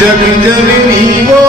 जग जननी वो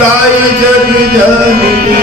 ताई जग जननी,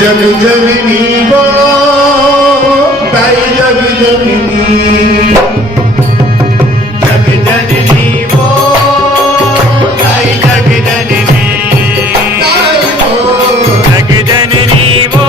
जग जननी वो ताई जग जननी, जग जननी वो ताई जग जननी, जग जननी वो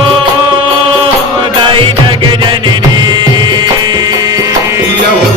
ताई जग जननी।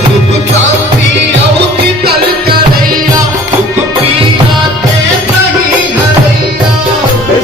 सुख शांति औती तल करैया, सुख पीनाते नहीं हरैया,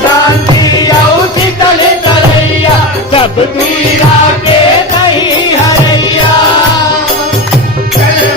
शांति औती तल करैया, सब पीरा के नहीं हरैया।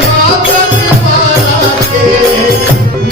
माता वाला के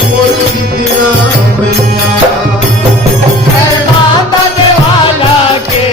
मोर कितना भैया, माता वाला के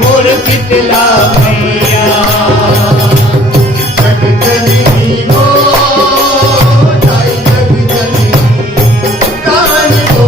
मोर कितना भैया। जग जननी वो ताई जग जननी, ताई वो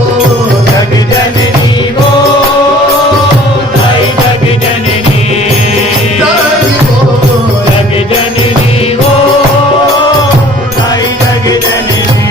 जग जननी वो ताई जग जननी, ताई वो जग जननी वो ताई जग जननी।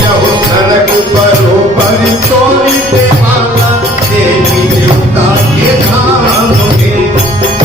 यहो सड़क बरोबर तोरी पे माला, देवी देवता के धाम के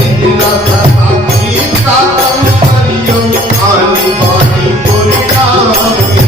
इंदिरा सता की काम करियो, आनी बानी गोरे नाम है,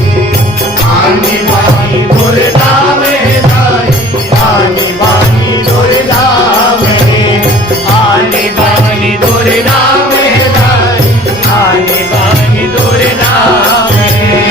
आनी बानी गोरे नाम है दाई, आनी बानी गोरे नाम है, आनी बानी गोरे नाम है दाई, आनी बानी गोरे नाम है।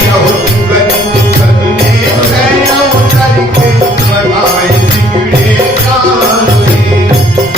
यहो सुगंध सगने नैया करके बनाए बिगड़े काम है,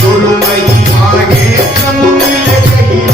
गुरु नहीं मांगे संग मिले कहीं,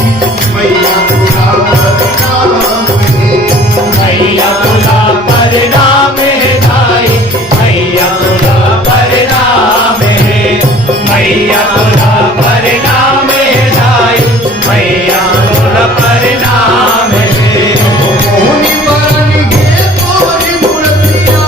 मैया तुला परिणाम है, मैया तुला परिणाम है दाई, मैया तुला परिणाम है, मैया तुला परिणाम है दाई, मैया तुला परिणाम है। मोहनी बरन गे तोरी मूर्तिया,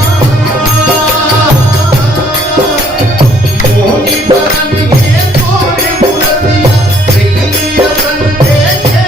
मोहनी बरन गे तोरी मूर्तिया, दिखलिया बन देखे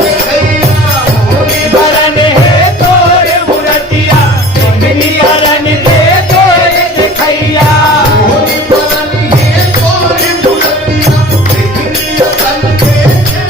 देखैया, मोहनी बरन है तोरे मूर्तिया, दिखलिया बन दे तोरे देखैया, मोहनी बरन है तोरे मूर्तिया, दिखलिया बन देखे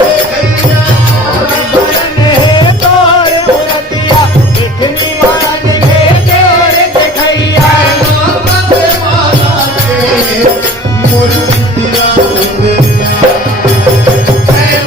देखैया, मोहनी बरन है तोरे मूर्तिया, दिखलिया बन दे तोरे देखैया।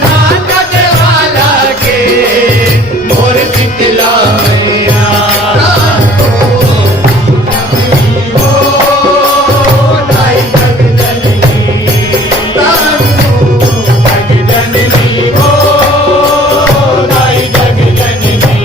माता वाला के मोर कितना भैया, माता वाला के मोर कितना भैया। वो ताई जग जननी, ताई वो जग जननी, वो ताई जग जननी।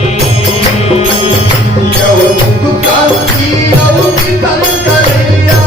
यहो सुख शांति औती तल करैया,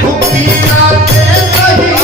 सुख पीनाते नहीं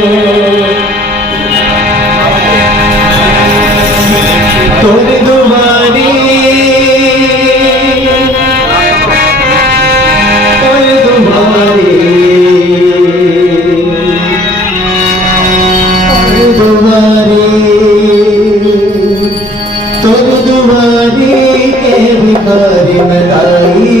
भिखारी मैं दाई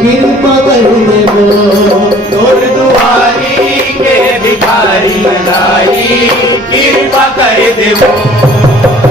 कृपा कर देवो तोर दुआरी के भिखारी लाई कृपा कर देवो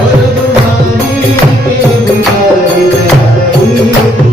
और दुआरी के भिखारी मैं दाई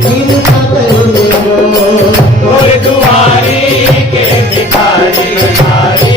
कृपा कर देवो तोर दुआरी के भिखारी लाई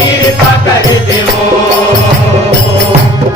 कृपा कर देवो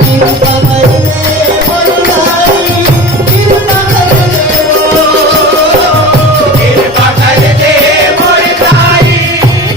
कृपा कर देवो दाई कृपा कर देवो कृपा कर दे मोर ताई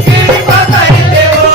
कृपा कर देवो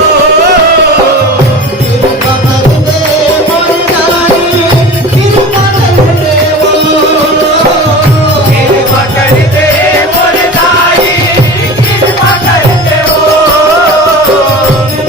कृपा कर देवो दाई कृपा कर देवो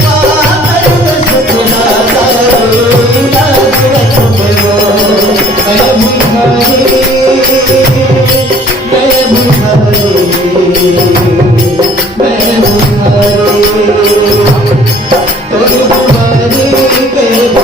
कृपा कर दे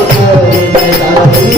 मोर ताई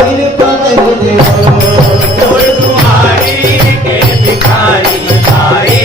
कृपा कर देवो तोर दुआरी के भिखारी लाई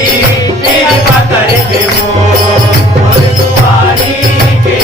कृपा कर देवो तोर दुआरी के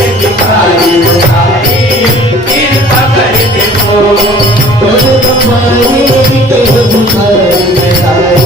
भिखारी लाई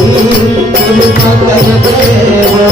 कृपा कर देवो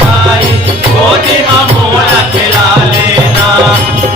लाई गोदी मां मोला खिला लेना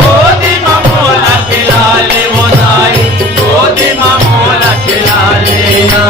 गोदी मां मोला खिला ले वो लाई गोदी मां मोला खिला लेना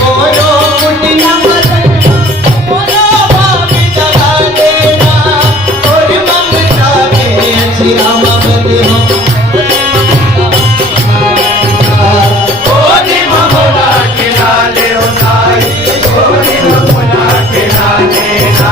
बोलो कुटिया बोलो बाबी जगा देना और ममता के सिया मगन गोदी मां मोला खिला ले वो लाई गोदी मां मोला खिला लेना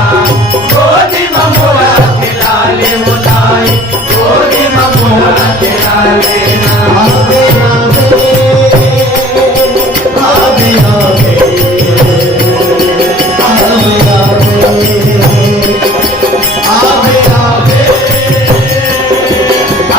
गोदी मां मोला खिला ले वो लाई गोदी मां मोला खिला लेना आवे आवे आवे आवे आवे आवे आवे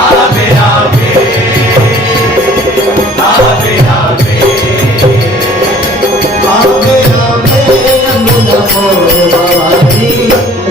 आवे आवे आवे आवे आवे अनुना मोरवारी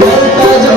ललता जो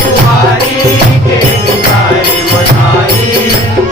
तुम्हारी के भिखारी बनाई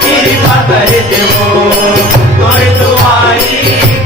कृपा कर देवो तोर तुम्हारी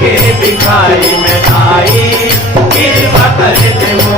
के भिखारी में आई कृपा कर देवो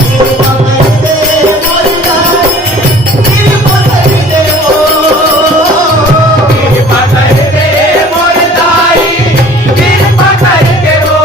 कृपा कर दे कृपा कर दे मोर दाई कृपा कर देवो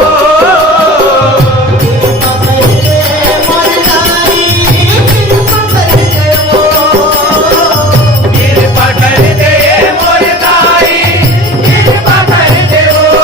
कृपा कर दे मोर दाई कृपा कर देवो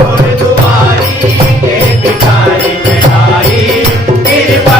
तोर दुआरी के भिखारी में आई कृपा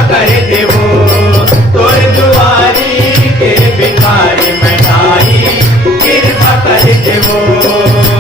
कर देवो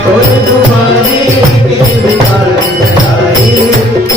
तोर दुआरी के भिखारी में आई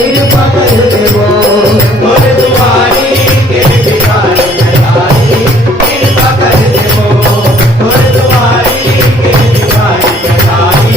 कृपा कर देवो तोर दुआरी के भिखारी में आई कृपा कर देवो तोर दुआरी के भिखारी में आई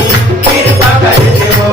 कृपा कर देवो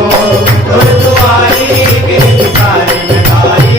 तोर दुआरी के भिखारी में आई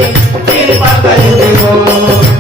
कृपा कर देवो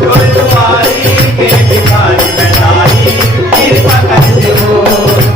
तोर दुआरी के भिखारी में आई कृपा कर देवो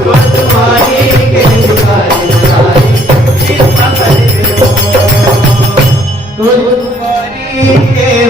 तोर दुआरी के भिखारी में आई कृपा कर देवो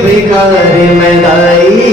भिखारी में दाई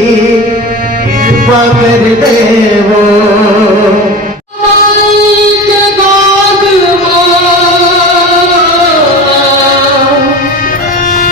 कृपा कर देवो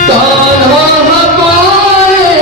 कान्हा हमारे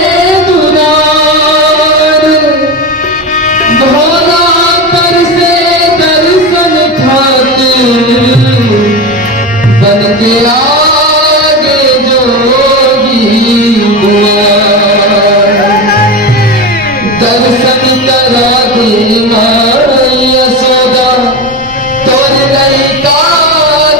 दुरा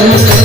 कर दे